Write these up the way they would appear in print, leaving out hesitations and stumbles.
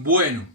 Bueno,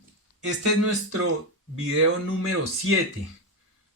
este es nuestro video número 7.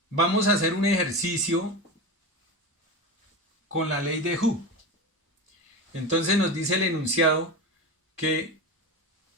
Vamos a hacer un ejercicio con la ley de Hooke. Entonces nos dice el enunciado que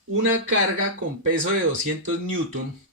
una carga con peso de 200 newton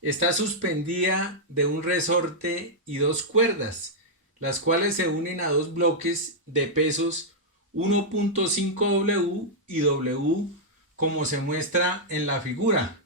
está suspendida de un resorte y dos cuerdas, las cuales se unen a dos bloques de pesos 1.5 W y W, como se muestra en la figura.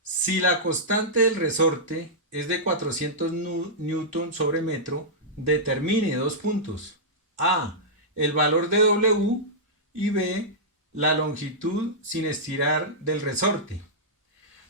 Si la constante del resorte es de 400 newton sobre metro, determine dos puntos: A, el valor de W, y B, la longitud sin estirar del resorte.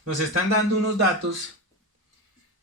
Nos están dando unos datos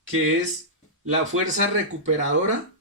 que es la fuerza recuperadora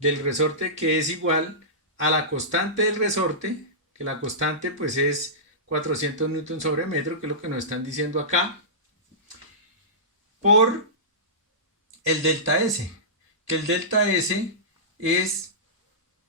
del resorte, que es igual a la constante del resorte, que la constante pues es 400 newton sobre metro, que es lo que nos están diciendo acá, por el delta S, que el delta S es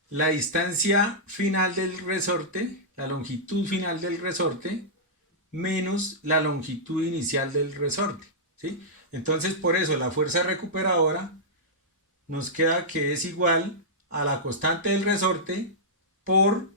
la distancia final del resorte, la longitud final del resorte, menos la longitud inicial del resorte, ¿sí? Entonces, por eso la fuerza recuperadora nos queda que es igual a la constante del resorte por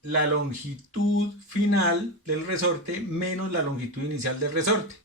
la longitud final del resorte menos la longitud inicial del resorte.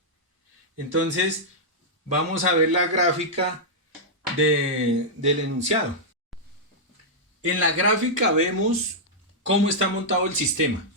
Entonces, vamos a ver la gráfica del enunciado. En la gráfica vemos cómo está montado el sistema.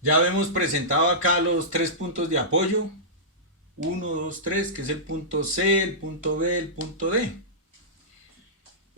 Ya vemos presentado acá los tres puntos de apoyo: 1, 2, 3, que es el punto C, el punto B, el punto D.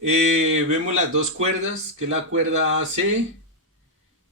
Vemos las dos cuerdas, que es la cuerda AC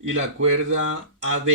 y la cuerda AD.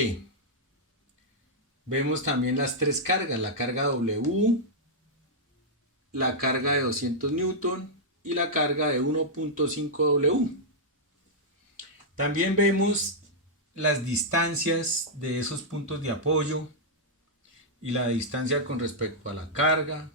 Vemos también las tres cargas: la carga W, la carga de 200 newton y la carga de 1.5 W. También vemos las distancias de esos puntos de apoyo y la distancia con respecto a la carga,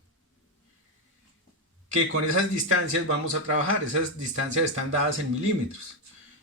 que con esas distancias vamos a trabajar. Esas distancias están dadas en milímetros.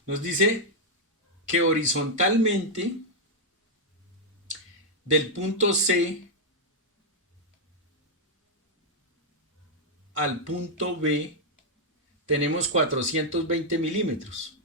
Nos dice que horizontalmente del punto C al punto B tenemos 420 milímetros,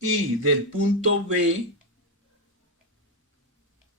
y del punto B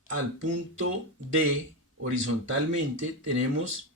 al punto D horizontalmente tenemos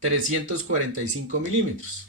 345 milímetros.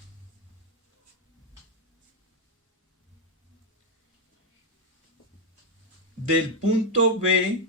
Del punto B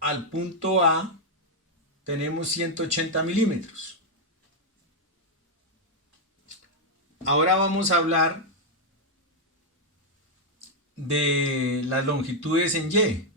al punto A tenemos 180 milímetros. Ahora vamos a hablar de las longitudes en Y.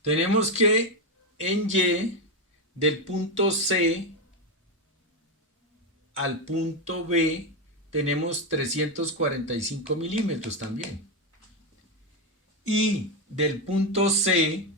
Tenemos que en Y, del punto C al punto B, tenemos 345 milímetros también. Y del punto C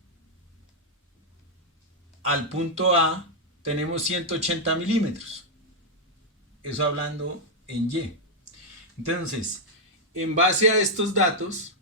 al punto A tenemos 180 milímetros. Eso hablando en Y. Entonces, en base a estos datos,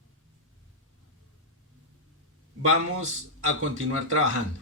vamos a continuar trabajando.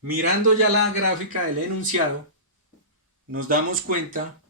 Mirando ya la gráfica del enunciado, nos damos cuenta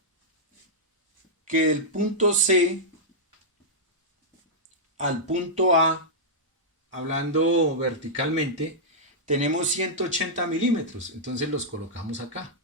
que del punto C al punto A, hablando verticalmente, tenemos 180 milímetros. Entonces los colocamos acá.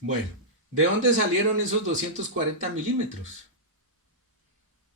Bueno, ¿de dónde salieron esos 240 milímetros?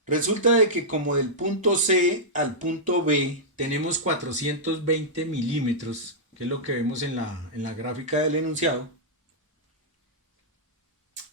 Resulta de que como del punto C al punto B tenemos 420 milímetros, que es lo que vemos en la gráfica del enunciado,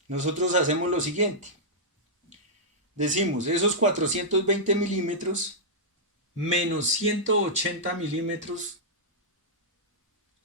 nosotros hacemos lo siguiente. Decimos esos 420 milímetros menos 180 milímetros,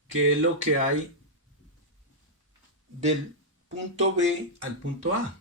que es lo que hay del punto B al punto A.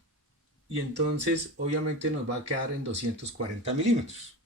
Y entonces obviamente nos va a quedar en 240 milímetros.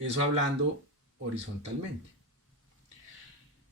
Eso hablando horizontalmente.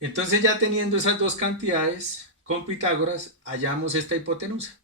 Entonces ya teniendo esas dos cantidades, con Pitágoras hallamos esta hipotenusa,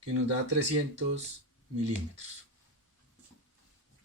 que nos da 300 milímetros.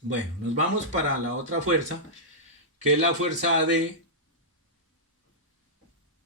Bueno, nos vamos para la otra fuerza, que es la fuerza AD,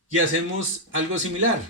y hacemos algo similar.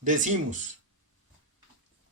Decimos,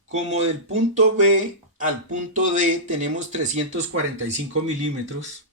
como del punto B al punto D tenemos 345 milímetros,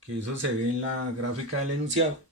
que eso se ve en la gráfica del enunciado.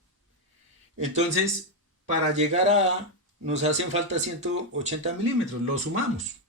Entonces, para llegar a A nos hacen falta 180 milímetros, lo sumamos.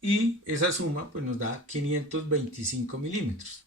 Y esa suma pues nos da 525 milímetros.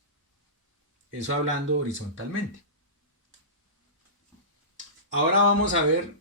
Eso hablando horizontalmente. Ahora vamos a ver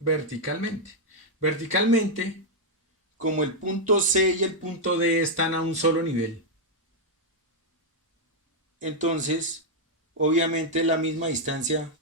verticalmente. Verticalmente, como el punto C y el punto D están a un solo nivel, entonces obviamente la misma distancia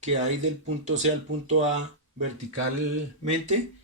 que hay del punto C al punto A verticalmente,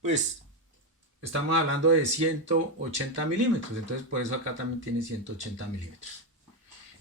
pues estamos hablando de 180 milímetros, entonces por eso acá también tiene 180 milímetros.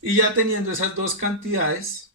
Y ya teniendo esas dos cantidades,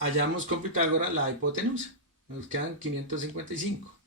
hallamos con Pitágoras la hipotenusa, nos quedan 555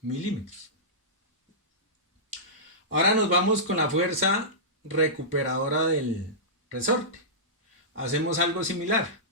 milímetros. Ahora nos vamos con la fuerza recuperadora del resorte. Hacemos algo similar.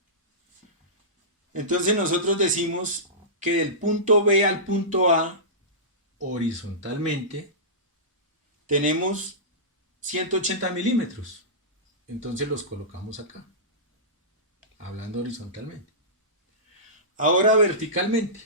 Entonces nosotros decimos que del punto B al punto A, horizontalmente, tenemos 180 milímetros. Entonces los colocamos acá, hablando horizontalmente. Ahora verticalmente.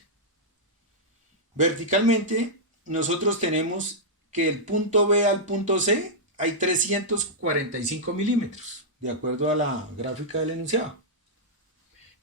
Verticalmente nosotros tenemos que del punto B al punto C hay 345 milímetros, de acuerdo a la gráfica del enunciado.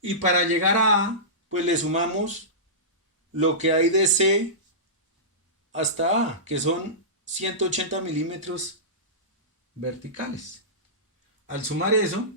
Y para llegar a A, pues le sumamos lo que hay de C hasta A, que son 180 milímetros verticales. Al sumar eso,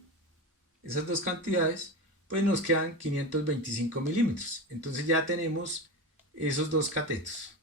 esas dos cantidades, pues nos quedan 525 milímetros. Entonces ya tenemos esos dos catetos.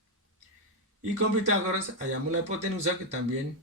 Y con Pitágoras hallamos la hipotenusa, que también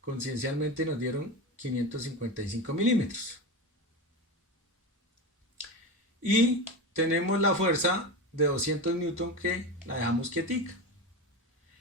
conciencialmente nos dieron 555 milímetros. Y tenemos la fuerza de 200 newton que la dejamos quietica.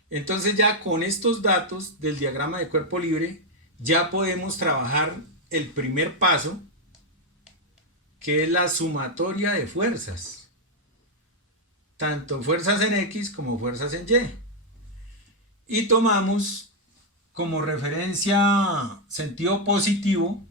Entonces ya con estos datos del diagrama de cuerpo libre ya podemos trabajar el primer paso, que es la sumatoria de fuerzas, tanto fuerzas en X como fuerzas en Y. Y tomamos como referencia sentido positivo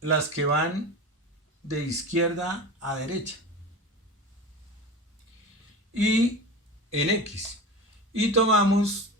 las que van de izquierda a derecha y en X, y tomamos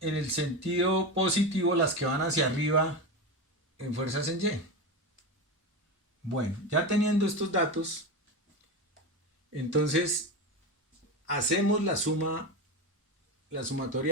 en el sentido positivo las que van hacia arriba en fuerzas en Y. Bueno, ya teniendo estos datos, entonces hacemos la sumatoria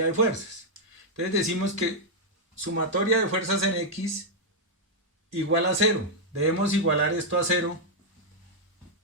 de fuerzas. Entonces decimos que sumatoria de fuerzas en X igual a 0. Debemos igualar esto a 0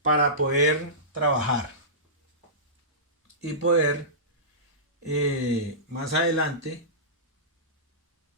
para poder trabajar y poder más adelante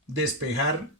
despejar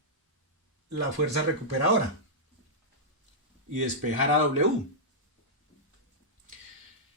la fuerza recuperadora y despejar a W.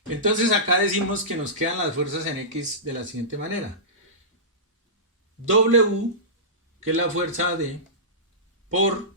Entonces acá decimos que nos quedan las fuerzas en X de la siguiente manera. W, que es la fuerza D, por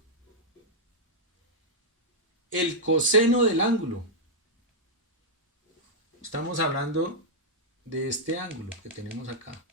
el coseno del ángulo. Estamos hablando de este ángulo que tenemos acá.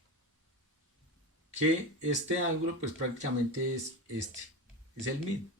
Que este ángulo pues prácticamente es este. Es el mismo.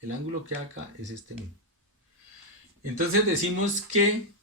El ángulo que hay acá es este mismo. Entonces decimos que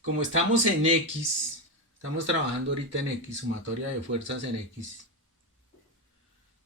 como estamos en X, estamos trabajando ahorita en X, sumatoria de fuerzas en X,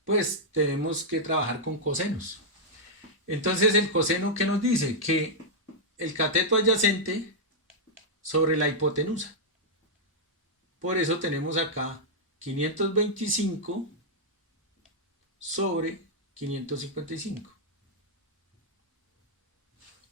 pues tenemos que trabajar con cosenos. Entonces el coseno, ¿qué nos dice? Que el cateto adyacente sobre la hipotenusa. Por eso tenemos acá 525 sobre 555.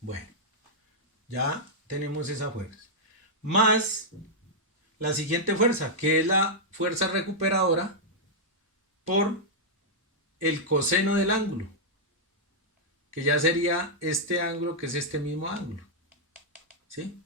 Bueno, ya tenemos esa fuerza. Más la siguiente fuerza, que es la fuerza recuperadora por el coseno del ángulo, que ya sería este ángulo, que es este mismo ángulo, ¿sí?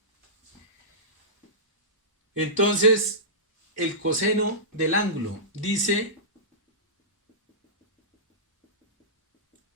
Entonces, el coseno del ángulo dice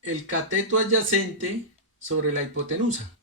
el cateto adyacente sobre la hipotenusa.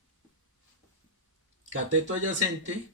Cateto adyacente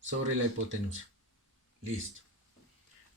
sobre la hipotenusa. Listo.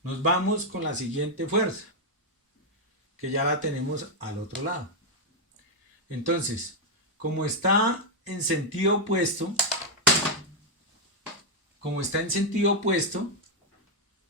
Nos vamos con la siguiente fuerza, que ya la tenemos al otro lado. Entonces, como está en sentido opuesto,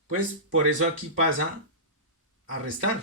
pues por eso aquí pasa a restar,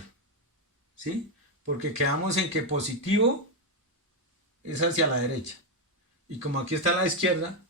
¿sí? Porque quedamos en que positivo es hacia la derecha. Y como aquí está a la izquierda,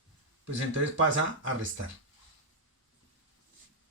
pues entonces pasa a restar.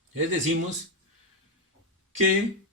Entonces decimos que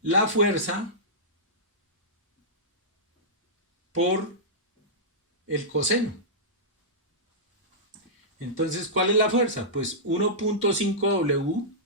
la fuerza por el coseno. Entonces, ¿cuál es la fuerza? Pues 1.5 W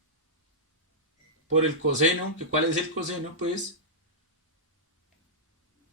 por el coseno, que ¿cuál es el coseno? Pues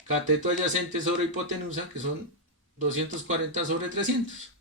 cateto adyacente sobre hipotenusa, que son 240 sobre 300.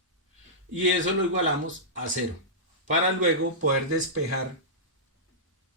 Y eso lo igualamos a 0, para luego poder despejar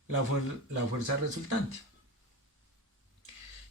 la fuerza resultante.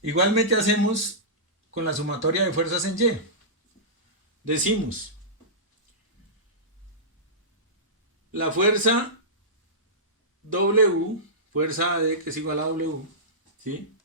Igualmente hacemos con la sumatoria de fuerzas en Y. Decimos, la fuerza W, fuerza AD, que es igual a W, ¿sí?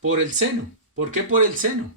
Por el seno. ¿Por qué por el seno?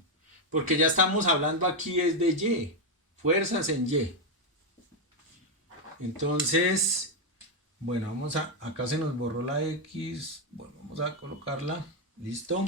Porque ya estamos hablando aquí es de Y, fuerzas en Y. Entonces, bueno, acá se nos borró la X, bueno, vamos a colocarla, listo.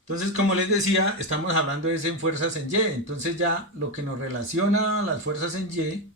Entonces, como les decía, estamos hablando de en fuerzas en Y, entonces ya lo que nos relaciona a las fuerzas en Y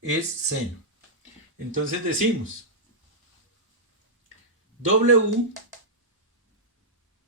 es seno. Entonces decimos W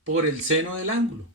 por el seno del ángulo.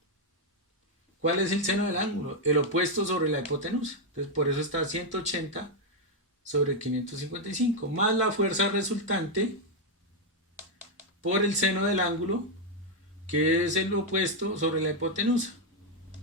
¿Cuál es el seno del ángulo? El opuesto sobre la hipotenusa. Entonces por eso está 180 sobre 555, más la fuerza resultante por el seno del ángulo, que es el opuesto sobre la hipotenusa.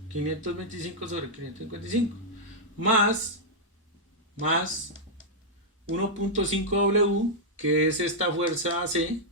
525 sobre 555. Más 1.5 W, que es esta fuerza AC,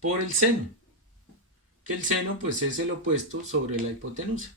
por el seno, que el seno pues es el opuesto sobre la hipotenusa.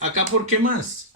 Acá, ¿por qué más?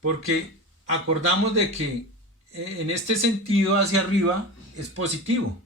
Porque acordamos de que en este sentido hacia arriba es positivo.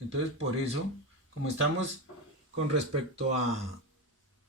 Entonces por eso, como estamos con respecto a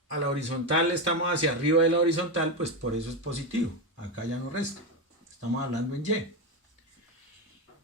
la horizontal, estamos hacia arriba de la horizontal, pues por eso es positivo. Acá ya no resta. Estamos hablando en Y.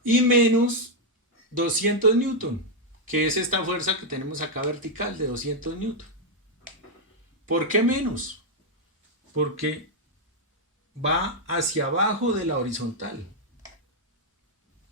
Y menos 200 newton, que es esta fuerza que tenemos acá vertical de 200 newton. ¿Por qué menos? Porque va hacia abajo de la horizontal.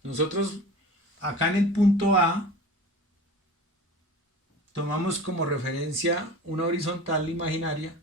Nosotros acá en el punto A tomamos como referencia una horizontal imaginaria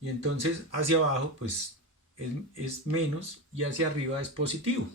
y entonces hacia abajo pues es menos y hacia arriba es positivo.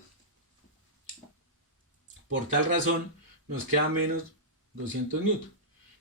Por tal razón nos queda menos 200 newton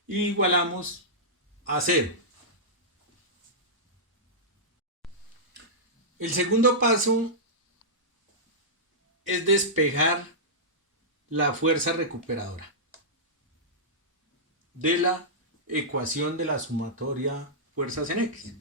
y igualamos a 0. El segundo paso es despejar la fuerza recuperadora de la ecuación de la sumatoria fuerzas en X.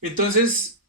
Entonces,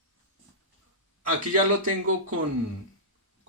aquí ya lo tengo con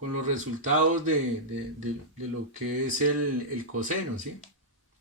los resultados de lo que es el coseno, ¿sí?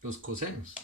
Los cosenos.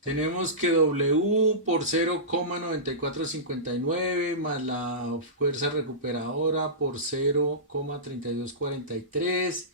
Tenemos que W por 0,9459 más la fuerza recuperadora por 0,3243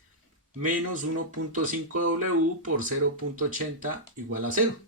menos 1.5 W por 0.80 igual a 0.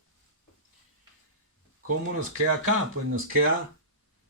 ¿Cómo nos queda acá? Pues nos queda,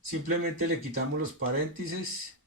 simplemente le quitamos los paréntesis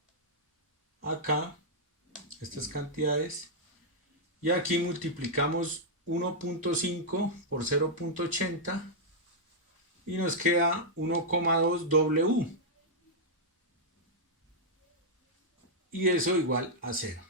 acá, estas cantidades, y aquí multiplicamos 1.5 por 0.80 y nos queda 1,2 W. y eso igual a 0.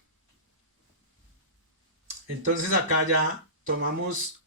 Entonces acá ya tomamos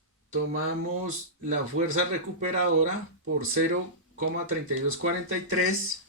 la fuerza recuperadora por 0,3243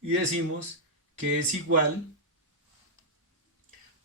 y decimos que es igual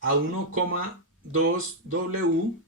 a 1,2 W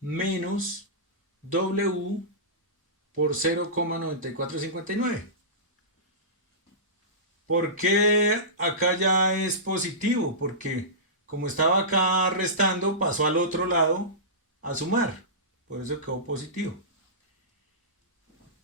menos W por 0,9459. ¿Por qué acá ya es positivo? Porque como estaba acá restando, pasó al otro lado a sumar. Por eso quedó positivo.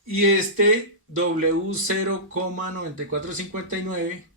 Y este W 0,9459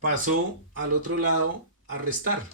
pasó al otro lado a restar.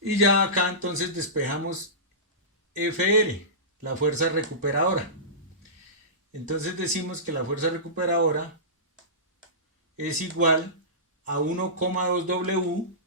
Y ya acá entonces despejamos FR, la fuerza recuperadora. Entonces decimos que la fuerza recuperadora es igual a 1,2 W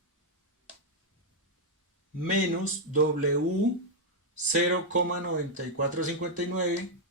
menos W 0,9459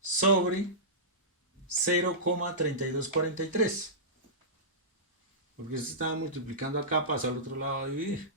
sobre 0,3243. Porque se estaba multiplicando acá, pasa al otro lado a dividir.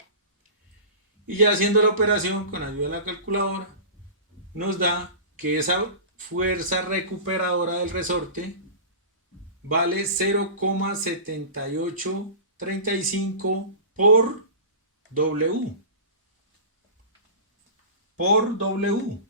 Y ya haciendo la operación con ayuda de la calculadora, nos da que esa fuerza recuperadora del resorte vale 0,7835 por W. Por W.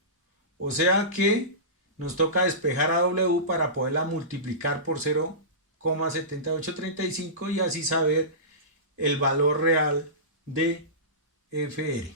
O sea que nos toca despejar a W para poderla multiplicar por 0,7835 y así saber el valor real de FR.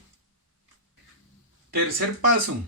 Tercer paso,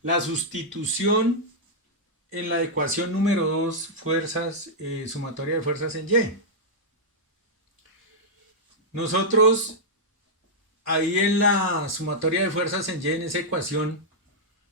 la sustitución en la ecuación número 2, fuerzas, sumatoria de fuerzas en Y. Nosotros ahí en la sumatoria de fuerzas en Y, en esa ecuación,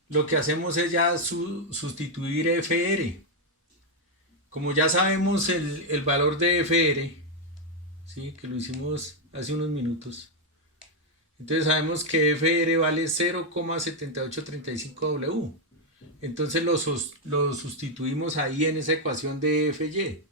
lo que hacemos es ya sustituir FR. Como ya sabemos el valor de FR, ¿sí? Que lo hicimos hace unos minutos, entonces sabemos que FR vale 0,7835 W. Entonces lo sustituimos ahí en esa ecuación de FY.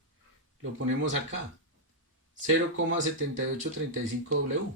Lo ponemos acá. 0,7835 W.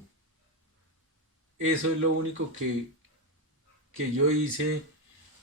Eso es lo único que yo hice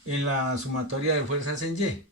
en la sumatoria de fuerzas en Y.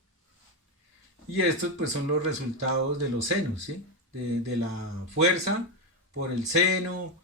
Y estos pues son los resultados de los senos, ¿sí? De la fuerza por el seno.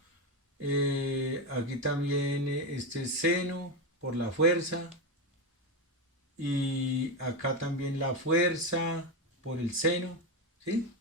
Aquí también este seno por la fuerza. Y acá también la fuerza por el seno, ¿sí?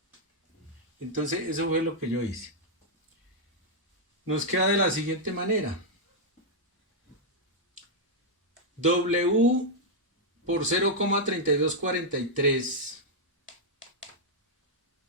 Entonces eso fue lo que yo hice. Nos queda de la siguiente manera. W por 0,3243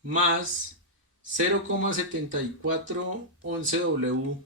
más 0,7411 W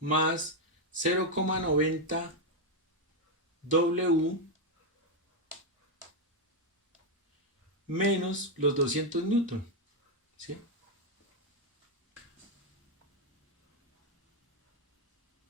más 0,90 W menos los 200 newton, ¿sí?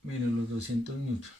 Menos los 200 newton.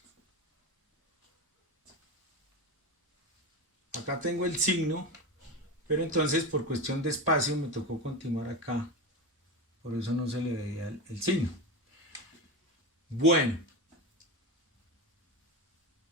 Acá tengo el signo, pero entonces por cuestión de espacio me tocó continuar acá. Por eso no se le veía el signo. Bueno.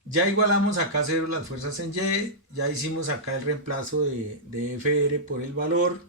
Ya igualamos acá 0 las fuerzas en Y, ya hicimos acá el reemplazo de FR por el valor.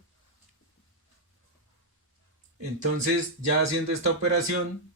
Entonces ya haciendo esta operación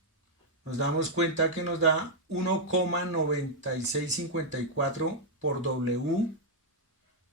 nos damos cuenta que nos da 1,9654 por W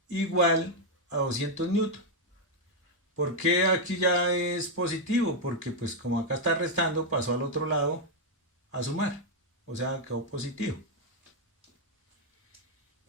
igual a 200 newton. ¿Por qué aquí ya es positivo? Porque pues como acá está restando pasó al otro lado a sumar, o sea quedó positivo.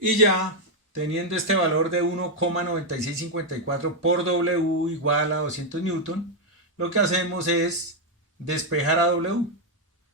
Y ya teniendo este valor de 1,9654 por W igual a 200 newton, lo que hacemos es despejar a W.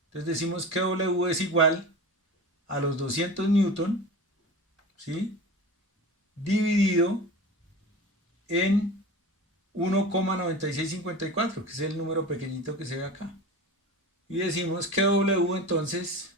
Entonces decimos que W es igual a los 200 newton, ¿sí? Dividido en 1,9654, que es el número pequeñito que se ve acá. Y decimos que W entonces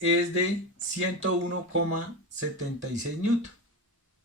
es de 101,76 newton,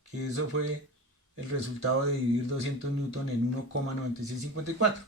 que eso fue el resultado de dividir 200 newton en 1,9654.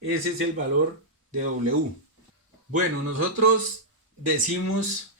Ese es el valor de W. Bueno, nosotros decimos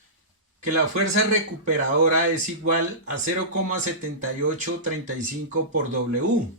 que la fuerza recuperadora es igual a 0,7835 por W,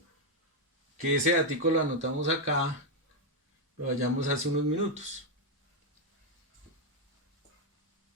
que ese dato lo anotamos acá, lo hallamos hace unos minutos.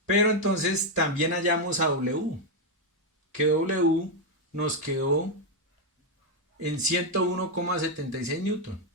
Pero entonces también hallamos a W, que W nos quedó en 101,76 newton.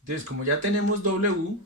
Entonces, como ya tenemos W,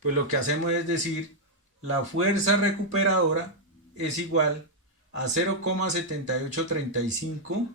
pues lo que hacemos es decir, la fuerza recuperadora es igual a 0,7835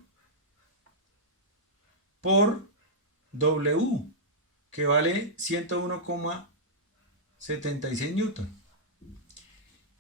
por W, que vale 101,76 newton.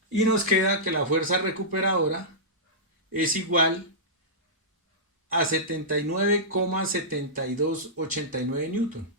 Y nos queda que la fuerza recuperadora es igual a 79,7289 newton,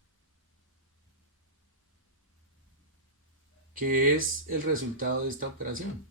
que es el resultado de esta operación.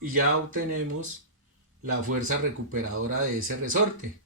Y ya obtenemos la fuerza recuperadora de ese resorte.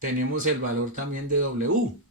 Tenemos el valor también de W.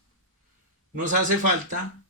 Nos hace falta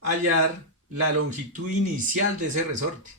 hallar la longitud inicial de ese resorte.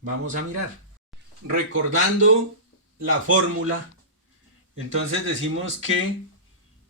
Vamos a mirar. Recordando la fórmula, entonces decimos que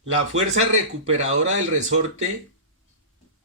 la fuerza recuperadora del resorte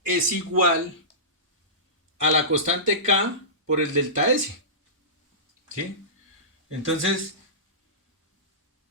es igual a la constante K por el delta S. ¿Sí? Entonces,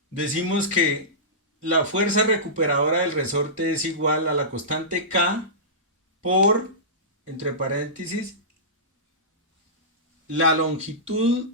decimos que la fuerza recuperadora del resorte es igual a la constante K por, entre paréntesis, la longitud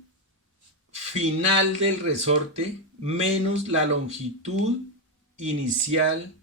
final del resorte menos la longitud inicial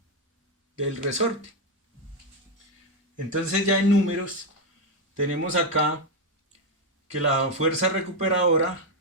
del resorte. Entonces ya en números tenemos acá que la fuerza recuperadora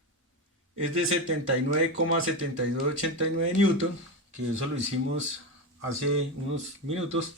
es de 79,7289 newton, que eso lo hicimos hace unos minutos,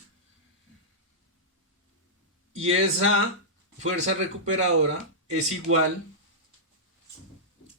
y esa fuerza recuperadora es igual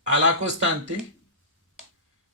a la constante,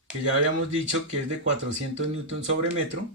que ya habíamos dicho que es de 400 newton sobre metro.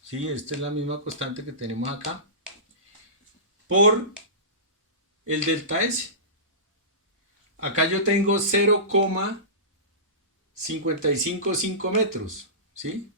¿Sí? Esta es la misma constante que tenemos acá, por el delta S. Acá yo tengo 0,555 metros, ¿sí?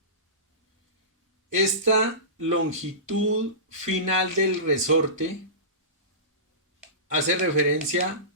Esta longitud final del resorte hace referencia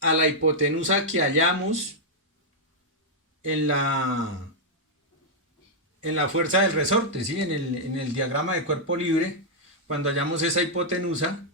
a la hipotenusa que hallamos en la fuerza del resorte, ¿sí? En el diagrama de cuerpo libre, cuando hallamos esa hipotenusa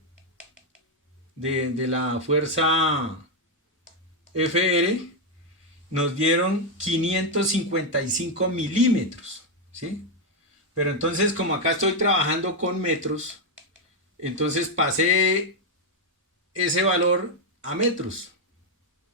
de la fuerza FR, nos dieron 555 milímetros, ¿sí? Pero entonces, como acá estoy trabajando con metros, entonces pasé ese valor a metros,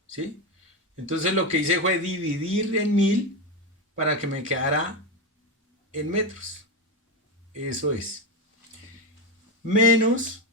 ¿sí? Entonces lo que hice fue dividir en 1000 para que me quedara en metros. Eso es. Menos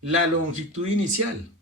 la longitud inicial,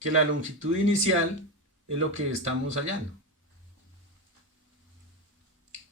que la longitud inicial es lo que estamos hallando.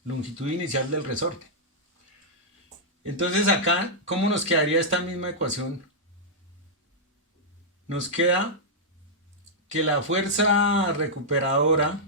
Longitud inicial del resorte. Entonces acá, ¿cómo nos quedaría esta misma ecuación? Nos queda que la fuerza recuperadora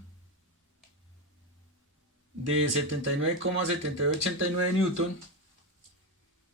de 79,7889 newton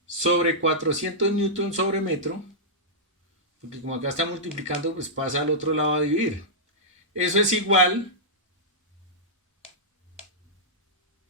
sobre 400 newton sobre metro, porque como acá está multiplicando, pues pasa al otro lado a dividir. Eso es igual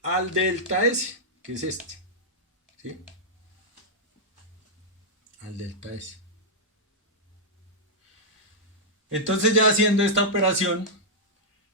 al delta S, que es este, ¿sí? Al delta S. Entonces, ya haciendo esta operación,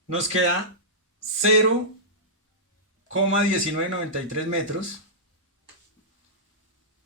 nos queda 0,1993 metros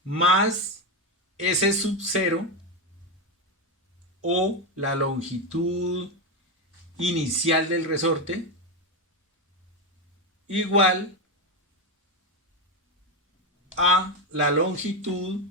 más S sub 0, o la longitud inicial del resorte, igual a la longitud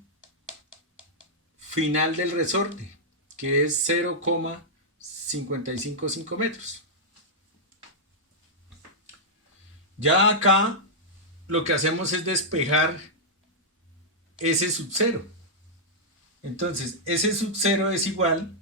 final del resorte, que es 0,555 metros. Ya acá lo que hacemos es despejar ese sub 0. Entonces, ese sub 0 es igual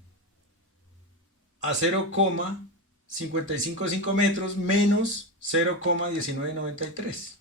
a 0,555 metros menos 0,1993.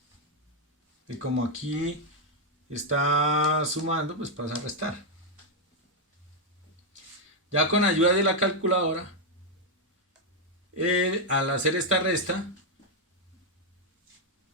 Y como aquí está sumando, pues pasa a restar. Ya con ayuda de la calculadora, al hacer esta resta,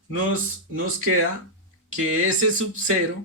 nos queda que ese sub 0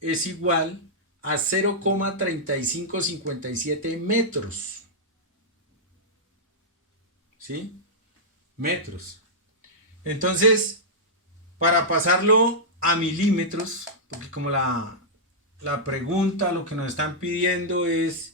es igual a 0,3557 metros. ¿Sí? Metros. Entonces, para pasarlo a milímetros, porque como la pregunta, lo que nos están pidiendo es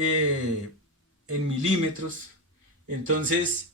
en milímetros, entonces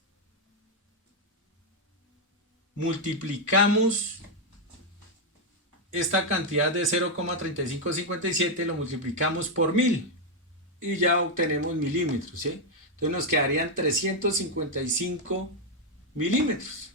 multiplicamos esta cantidad de 0,3557, lo multiplicamos por 1000 y ya obtenemos milímetros, ¿sí? Entonces nos quedarían 355 milímetros.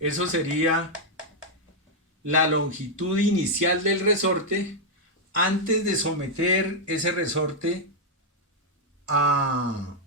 Eso sería la longitud inicial del resorte antes de someter ese resorte a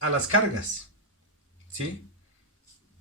las cargas, ¿sí?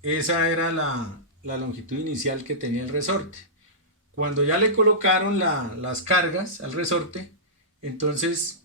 Esa era la longitud inicial que tenía el resorte. Cuando ya le colocaron las cargas al resorte, entonces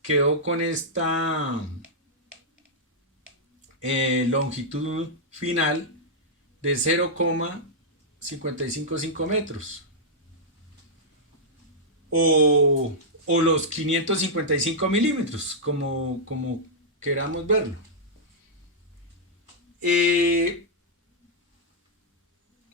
quedó con esta longitud final de 0,555 metros o los 555 milímetros, como queramos verlo.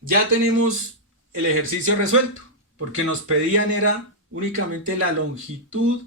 Ya tenemos el ejercicio resuelto, porque nos pedían era únicamente la longitud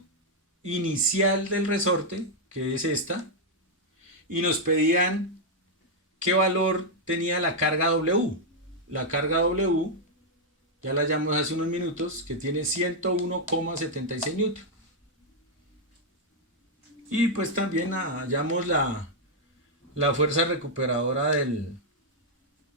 inicial del resorte, que es esta, y nos pedían qué valor tenía la carga W. La carga W, ya la hallamos hace unos minutos, que tiene 101,76 newton. Y pues también hallamos la fuerza recuperadora del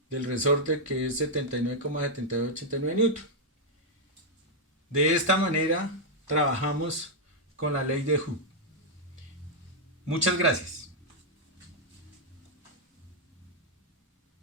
resorte, que es 79,7889 newton. De esta manera trabajamos con la ley de Hooke. Muchas gracias.